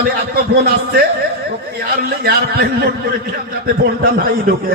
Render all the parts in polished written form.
আমি এত ফোন আসছে এয়ারপ্লেন মোড করে দিলাম যাতে ফোনটা নাই ঢোকে।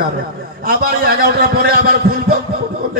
আবার 11টার পরে আবার খুলবো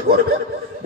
করবে।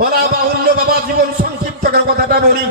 বলা বাহুল্য বাবা, জীবন সংক্ষিপ্ত কথাটা বলি।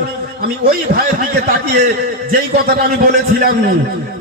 আমি ওই ভাইয়ের দিকে তাকিয়ে যেই কথাটা আমি বলেছিলাম,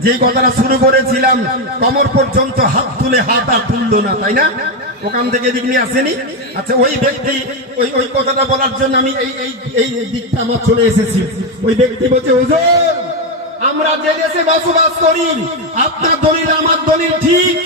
যেই কথাটা শুরু করেছিলাম, কমর পর্যন্ত হাত তুলে হাত আর তুললো না, তাই না? ওখান থেকে দিক নিয়ে আসেনি। আচ্ছা, ওই ব্যক্তি ওই কথাটা বলার জন্য আমি এই দিকটা আমার চলে এসেছি। ওই ব্যক্তি বলছে, হুজুর আমরা যে দেশে বসবাস করি, আপনার দলিল আমার দলিল ঠিক,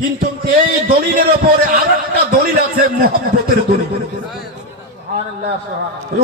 কিন্তু এই দলিলের ওপরে আরেকটা দলিল আছে, মুহাব্বতের দলিল।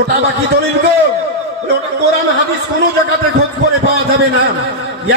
ওটা বাকি দলিল গো, ওটা কোরআন হাদিস কোন জায়গাতে খোঁজ করে পাওয়া যাবে না।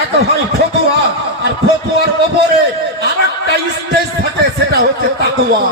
এক হয় ফতোয়া, আর ফতোয়ার ওপরে আরেকটা স্টেজ থাকে, সেটা হচ্ছে তাকওয়া।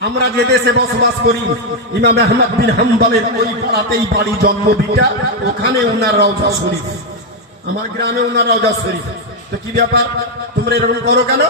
আমরা যে দেশে বসবাস করি, ইমাম আহমদ বিন হাম্বলের ওই পাড়াতেই বাড়ি, জন্মভিটা, ওখানে ওনার রওজা শরীফ। আমার গ্রামে ওনার রওজা শরীফ। তো কি ব্যাপার, তোমরা এরকম করো কেন?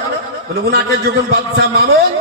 বলে ওনাকে যখন বাদশাহ মামুন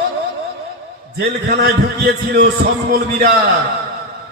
জেলখানায় ঢুকিয়েছিল সব মৌলবীরা,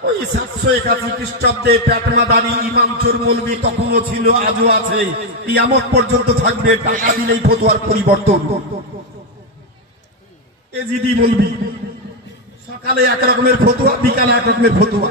ওই 781 খ্রিস্টাব্দে প্যাটমাদারি ইমাম চোর মৌলবী তখনও ছিল, আজও আছে, কিয়ামত পর্যন্ত থাকবে। টাকা দিলেই ফতোয়ার পরিবর্তন। এজিদি মৌলবী সকালে এক রকমের ফতোয়া, বিকালে এক রকমের ফতোয়া।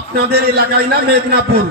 আপনাদের এলাকায় না মেদিনীপুর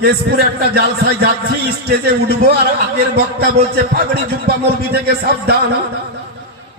কেশপুরে একটা জালসায় যাচ্ছি, স্টেজে উঠবো, আর আগের বক্তা বলছে পাগড়ি জুব্বা মৌলবী থেকে সাবধান,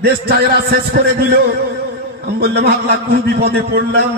দেশটা এরা শেষ করে দিল। আমি বললাম, আল্লাহ কোন বিপদে পড়লাম,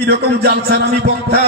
এইরকম জালসার আমি বক্তা,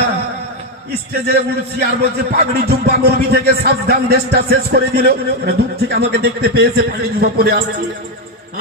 স্টেজে উঠছি আর বলছে পাগড়ি জুব্বা মৌলবী থেকে সাবধান, দেশটা শেষ করে দিল। দূর থেকে আমাকে দেখতে পেয়েছে, পাগড়ি জুব্বা পরে আসছি।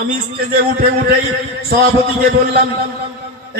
আমি স্টেজে উঠেই সভাপতিকে বললাম,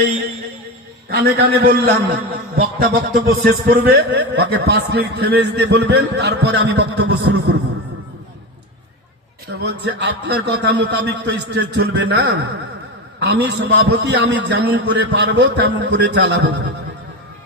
এই কানে কানে বললাম, বক্তা বক্তব্য শেষ করবে, ওকে 5 মিনিট থেমে যেতে বলবেন, তারপরে আমি বক্তব্য শুরু করব। বলছে আপনার কথা মোতাবিক তো স্টেজ চলবে না, আমি সভাপতি, আমি যেমন করে পারবো তেমন করে চালাবো।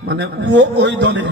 মানে ওই দলে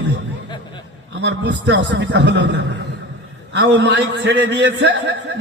আমার বুঝতে অসুবিধা হলো না। ও মাইক ছেড়ে দিয়েছে,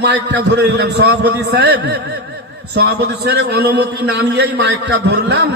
মাইকটা ধরে নিলাম। সভাপতি সাহেব অনুমতি না নিয়েই মাইকটা ধরলাম।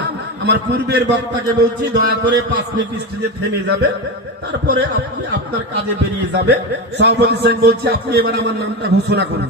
আমার পূর্বের বক্তাকে বলছি, দয়া করে 5 মিনিট স্টেজে থেমে যাবে, তারপরে আপনি আপনার কাজে বেরিয়ে যাবে। সভাপতি সাহেব বলছি, আপনি এবার আমার নামটা ঘোষণা করুন।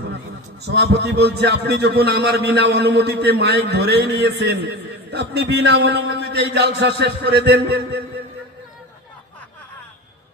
সভাপতি বলছে, আপনি যখন আমার বিনা অনুমতিতে মাইক ধরেই নিয়েছেন, আপনি বিনা অনুমতিতে এই জালসা শেষ করে দেন।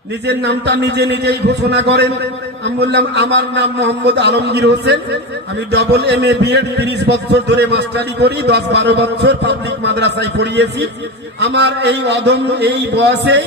নিজের নামটা নিজেই ঘোষণা করেন। আমি বললাম, আমার নাম মোহাম্মদ আলমগীর হোসেন, আমি AA বিএড 30 বছর ধরে মাস্টারি করি, 10-12 বছর পাবলিক মাদ্রাসায় পড়িয়েছি। আমার এই বয়সে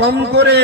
কম করে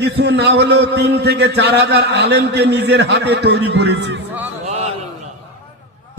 কিছু না হলেও 3 থেকে 4 হাজার আলেমকে নিজের হাতে তৈরি করেছি,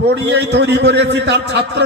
পড়িয়েই তৈরি করেছি। তার ছাত্র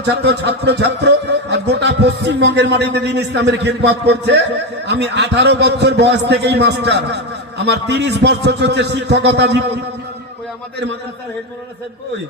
আর গোটা পশ্চিমবঙ্গের মাটিতে দিন ইসলামের খেদমত করছে। আমি 18 বছর বয়স থেকেই মাস্টার, আমার 30 বছর চলছে শিক্ষকতা জীবন। আমাদের মাদ্রাসার হেড মাওলানা সাহেব কই?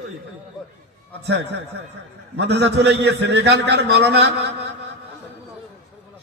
আচ্ছা, মাদ্রাসা চলে গিয়েছেন। এখানকার মাওলানা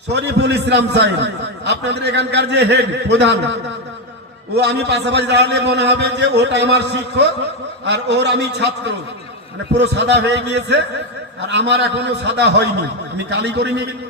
শরীফুল ইসলাম সাহেব, আপনাদের এখানকার যে হেড প্রধান, ও আমি পাশাপাশি দাঁড়ালে মনে হবে যে ওটা আমার শিক্ষক আর ওর আমি ছাত্র। মানে পুরো সাদা হয়ে গিয়েছে, আর আমার এখনো সাদা হয়নি, আমি কালি করিনি। কিন্তু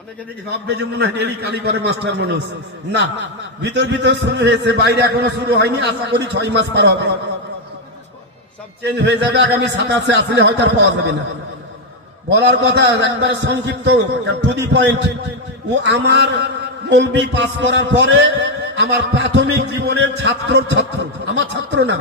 অনেকে দেখি ভাববে যে মনে হয় ডেলি কালি করে মাস্টার মানুষ। না, ভিতর শুরু হয়েছে, বাইরে এখনো শুরু হয়নি। আশা করি 6 মাস পার হবে, সব চেঞ্জ হয়ে যাবে। আগামী 27-এ আসলে হয়তো আর পাওয়া যাবে না। বলার কথা একবারে সংক্ষিপ্ত, টু দি পয়েন্ট। ও আমার মৌলবি পাস করার পরে আমার প্রাথমিক জীবনের ছাত্র, আমার ছাত্র না,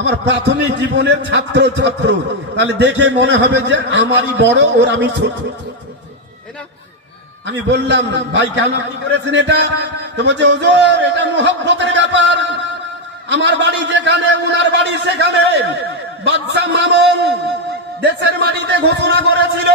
আমার প্রাথমিক জীবনের ছাত্র। তাহলে দেখে মনে হবে যে আমারই বড়, ওর আমি ছোট। আমি বললাম, ভাই কেন কি করেছেন এটা? তো বলছে, হুজুর এটা মুহাব্বতের ব্যাপার। আমার বাড়ি যেখানে, ওনার বাড়ি সেখানে। বাদশাহ মামুন দেশের মাটিতে ঘোষণা করেছিল,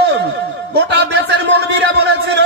গোটা দেশের মৌলবীরা বলেছিল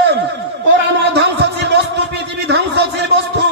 কোরআন ধ্বংসশীল বস্তু, পৃথিবী ধ্বংসশীল বস্তু।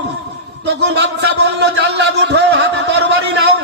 তখন বাদশাহ বলল, জাল্লাদ উঠো, হাতে তরবারি নাও,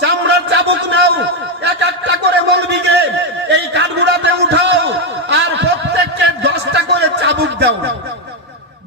চামড়ার চাবুক নাও, একটা করে মৌলবীকে এই কাঠগুড়াতে উঠাও, আর প্রত্যেককে 10টা করে চাবুক দাও।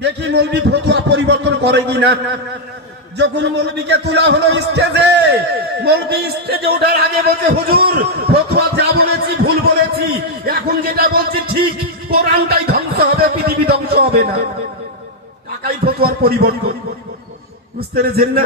দেখি মৌলবী ফতোয়া পরিবর্তন করে কিনা। যখন মৌলবীকে তোলা হলো স্টেজে, মৌলবী স্টেজে ওঠার আগে বলছে, হুজুর ফতোয়া যা বলেছি ভুল বলেছি, এখন যেটা বলছি ঠিক, কোরআনটাই ধ্বংস হবে, পৃথিবী ধ্বংস হবে না। পাকাই ফতোয়ার পরিবর্তন। বুঝতে পেরেছেন না?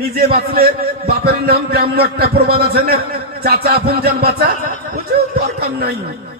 নিজে বাঁচলে বাপের নাম, গ্রাম্য একটা প্রবাদ আছে না, চাচা আপন জান বাঁচা, বুঝুন দরকার নাই,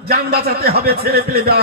জান বাঁচাতে হবে, ছেলে পেলে বিবাহ,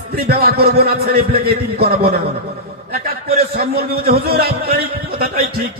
স্ত্রী বিবাহ করবো না, ছেলে পেলেকে এতিম করাবো না। এক এক করে সম্মল বলছে, হুজুর আপনার এই কথাটাই ঠিক।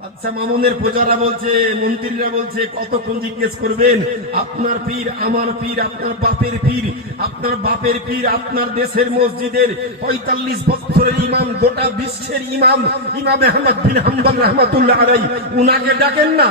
বাদশা মামুনের প্রজারা বলছে, মন্ত্রীরা বলছে, কতক্ষণ জিজ্ঞেস করবেন? আপনার পীর, আমার পীর, আপনার বাপের পীর, আপনার বাপের পীর, আপনার দেশের মসজিদের 45 বছরের ইমাম, গোটা বিশ্বের ইমাম, ইমাম আহমদ বিন হাম্বল রাহমাতুল্লাহ আলাইহি, উনাকে ডাকেন না?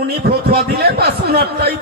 উনি ফতোয়া দিলে বাস উনারটাই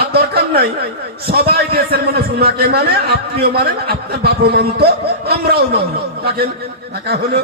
আর দরকার নাই। সবাই দেশের মানুষ উনাকে মানে, আপনিও মানেন, আপনার বাপও মানত, আমরাও মানব। ডাকেন, ডাকা হলো।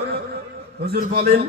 হুজুর বলেন,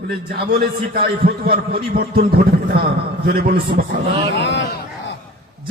বলে যা বলেছি তাই, ফতোয়ার পরিবর্তন ঘটবে না। জোরে বলে সুবহানাল্লাহ।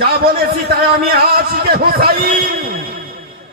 যা বলেছি তাই। আমি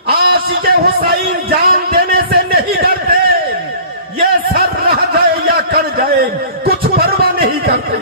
आशिके हुसैन जान देने से नहीं डरते, ये सर रह जाए या कर जाए कुछ परवाह नहीं करते।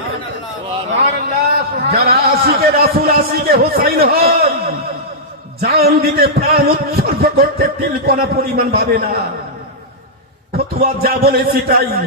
যারা आशिके রাসূল, आशिके हुसैन হন, জান দিতে, প্রাণ উৎসর্গ করতে তিলকণা পরিমাণ ভাবে না। फतवा जा बोले सिताई,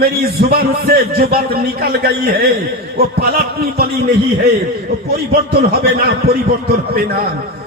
मेरी जुबान से जो बात निकल गई है वो पलटनी वाली नहीं है, वो परिवर्तन হবে না, পরিবর্তন হবে না।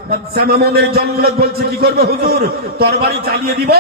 বাদশা মামুনের জল্লাদ বলছে, কি করবে হুজুর? তরবারি চালিয়ে দিব?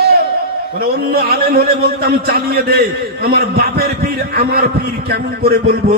বলে অন্য আলেম হলে বলতাম চালিয়ে দে, আমার বাপের পীর, আমার পীর কেমন করে বলবো?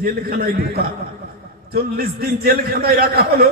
জেলখানায় ঢোকা, 40 দিন জেলখানায় রাখা হলো।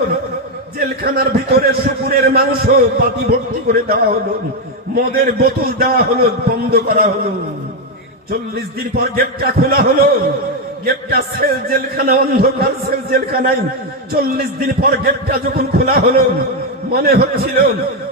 জেলখানার ভিতরে শুকুরের মাংস পাটি ভর্তি করে দেওয়া হলো, মদের বোতল দেওয়া হলো, বন্ধ করা হলো। 40 দিন পর গেটটা খোলা হলো। গেটটা সেল জেলখানা, অন্ধকার সেল জেলখানায়। 40 দিন পর গেটটা যখন খোলা হলো, মনে হচ্ছিল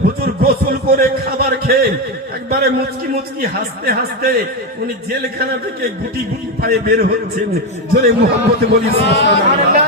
হুজুর গোসল করে খাবার খেয়ে একবারে মুচকি মুচকি হাসতে হাসতে উনি জেলখানা থেকে গুটি গুটি পায়ে বের হচ্ছেন। জোরে মুহাম্মদ বলি সুবহানাল্লাহ।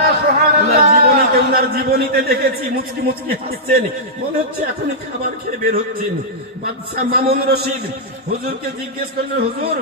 উনার জীবনীতে দেখেছি মুচকি মুচকি হাসছেন, মনে হচ্ছে এখনই খাবার খেয়ে বের হচ্ছেন। বাদশা মামুন রশিদ হুজুরকে জিজ্ঞেস করলেন, হুজুর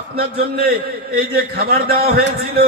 আপনার জন্য এই যে খাবার দেওয়া হয়েছিল,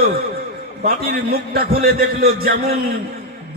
বাটির মুখটা খুলে দেখলো যেমন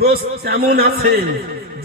গোশত তেমন আছে,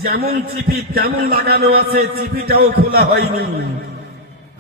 যেমন চিপি তেমন লাগানো আছে, চিপিটাও খোলা হয়নি।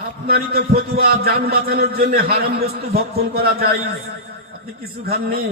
আপনারই তো ফতোয়া, জান বাঁচানোর জন্য হারাম বস্তু ভক্ষণ করা জায়েজ, আপনি কিছু খাননি।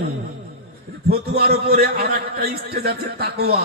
ফতোয়ার উপরে আর একটা স্টেজ আছে, তাকওয়া।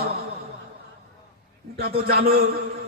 ওটা তো জানো?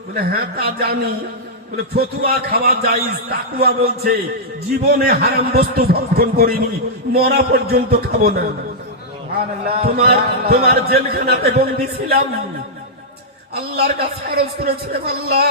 বলে হ্যাঁ তা জানি। বলে ফতোয়া খাওয়া জায়েজ, তাকওয়া বলছে জীবনে হারাম বস্তু ভক্ষণ করিনি, মরা পর্যন্ত খাবো না। তোমার জেলখানাতে বন্দী ছিলাম, আল্লাহর কাছে আরজ করেছিলাম, আল্লাহ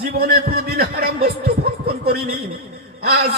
জীবনে কোনদিন হারাম বস্তু ভক্ষণ করিনি। আজ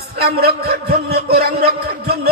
ইসলাম রক্ষার জন্য, কোরআন রক্ষার জন্য,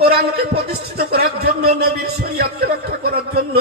কোরআনকে প্রতিষ্ঠিত করার জন্য, নবীর শরীয়তকে রক্ষা করার জন্য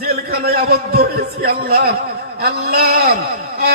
জেলখানায় আবদ্ধ হয়েছি। আল্লাহ আল্লাহ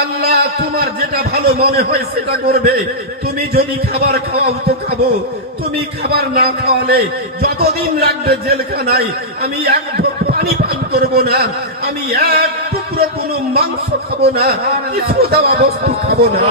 আল্লাহ, তোমার যেটা ভালো মনে হয় সেটা করবে। তুমি যদি খাবার খাওয়াও তো খাবো, তুমি খাবার না খাওয়ালে যতদিন রাখবে জেলখানায় আমি এক ঢোক পানি পান করবো না, আমি এক টুকরো কোনো মাংস খাবো না, কিছু দেওয়া বস্তু খাবো না।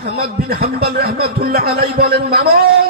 আহমদ বিন হাম্বল রাহমাতুল্লাহ আলাইহি বলেন, মামুন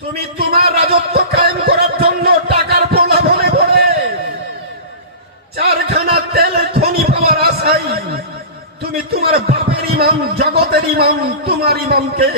তুমি তোমার রাজত্ব কায়েম করার জন্য টাকার প্রলোভনে পড়ে চারখানা তেল খনি পাওয়ার আশায় তুমি তোমার বাপের ইমাম, জগতের ইমাম, তোমার ইমামকে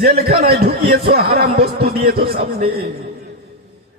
জেলখানায় ঢুকিয়েছো, হারাম বস্তু দিয়েছো সামনে।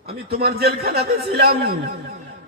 আমি তোমার জেলখানাতে ছিলাম,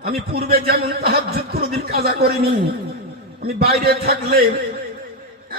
আমি পূর্বে যেমন তাহাজ্জুদ কোনোদিন কাজা করিনি। আমি বাইরে থাকলে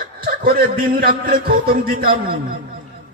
একটা করে দিন রাত্রে খতম দিতাম,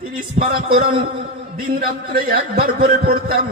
30 পারা কোরআন দিন রাত্রে একবার করে পড়তাম।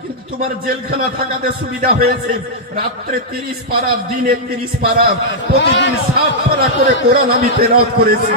কিন্তু তোমার জেলখানা থাকাতে সুবিধা হয়েছে, রাত্রে 30 পারা, দিনে 30 পারা, প্রতিদিন 7 পারা করে কোরআন আমি তেলাওয়াত করেছি।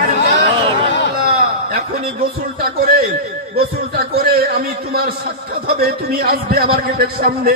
এখনই গোসলটা করে আমি তোমার সাক্ষাৎ হবে, তুমি আসবে আমার গেটের সামনে,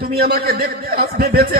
তুমি আমাকে দেখতে আসবে, বেঁচে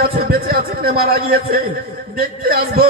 আছে কিনা মারা গিয়েছে দেখতে আসবো,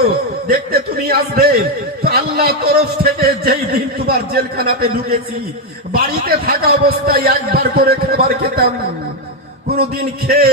দেখতে তুমি আসবে। তো আল্লাহ তরফ থেকে যেই দিন তোমার জেলখানাতে ঢুকেছি, বাড়িতে থাকা অবস্থায় একবার করে খাবার খেতাম, কোনদিন খেয়ে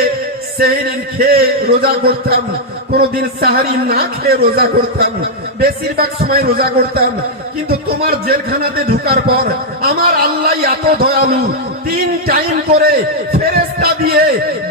সেহরিন খেয়ে রোজা করতাম, কোনদিন সাহারি না খেয়ে রোজা করতাম, বেশিরভাগ সময় রোজা করতাম। কিন্তু তোমার জেলখানাতে ঢুকার পর আমার আল্লাহ এত দয়ালু, 3 টাইম করে ফেরেশতা দিয়ে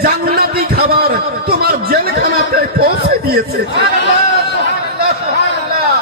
জান্নাতি খাবার তোমার জেলখানাতে পৌঁছে দিয়েছে।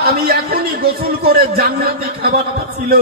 আমি এখনই গোসল করে জান্নাতি খাবারটা ছিল,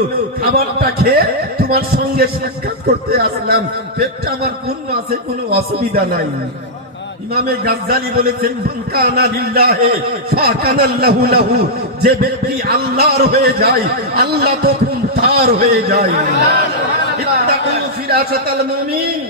খাবারটা খেয়ে তোমার সঙ্গে সাক্ষাৎ করতে আসলাম, পেটটা আমার পূর্ণ আছে, কোনো অসুবিধা নাই। ইমামে গাজ্জালি বলেছেন, মান কানা লিল্লাহি ফাকানা আল্লাহু লাহু, যে ব্যক্তি আল্লাহর হয়ে যায় আল্লাহ তখন তার হয়ে যায়। ইত্তাকু ফিরাসাতাল মুমিন,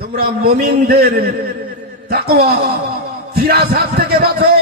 তোমরা মুমিনদের তাকওয়া ফিরাসাত থেকে বাঁচো।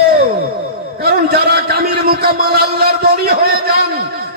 কারণ যারা কামিল মুকাম্মাল আল্লাহর ওলি হয়ে যান,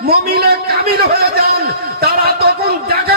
মুমিনে কামিল হয়ে যান, তারা তখন দেখে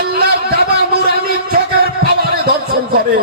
আল্লাহর দাবা নুরানি চোখের পাওয়ারে দর্শন করে।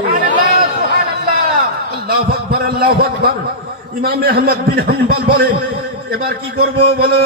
আল্লাহু আকবার, আল্লাহু আকবার। ইমাম আহমদ বিন হাম্বল বলে, এবার কি করব বলে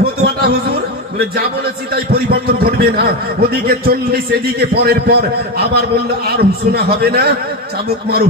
ফতোয়াটা হুজুর, বলে যা বলেছি তাই পরিবর্তন ঘটবে না। ওদিকে 40 এদিকে পরের পর আবার বলল, আর শোনা হবে না, চাবুক মারো।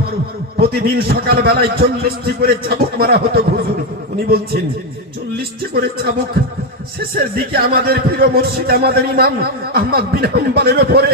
প্রতিদিন সকাল বেলায় 40টি করে চাবুক মারা হতো হুজুর। উনি বলছেন 40টি করে চাবুক। শেষের দিকে আমাদের প্রিয় মুর্শিদ, আমাদের ইমাম আহমদ বিন হাম্বলের উপরে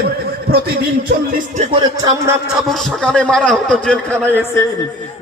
প্রতিদিন 40টি করে চামড়ার চাবুক সকালে মারা হতো জেলখানায় এসে।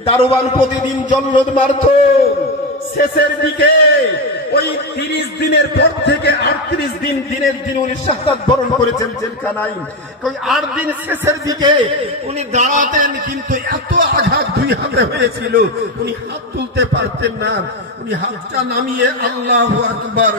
দারোয়ান প্রতিদিন জল্লদ মারতো। শেষের দিকে ওই 30 দিনের পর থেকে 38 দিন, দিনের দিন উনি শাহাদাত বরণ করেছেন জেলখানায়। ওই 8 দিন শেষের দিকে উনি দাঁড়াতেন, কিন্তু এত আঘাত 2 হাতে হয়েছিল উনি হাত তুলতে পারতেন না। উনি হাতটা নামিয়ে আল্লাহু আকবার,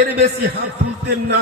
এর বেশি হাত তুলতেন না।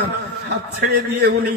হাত ছেড়ে দিয়ে উনি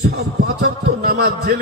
সব 5 ওয়াক্ত নামাজ জেল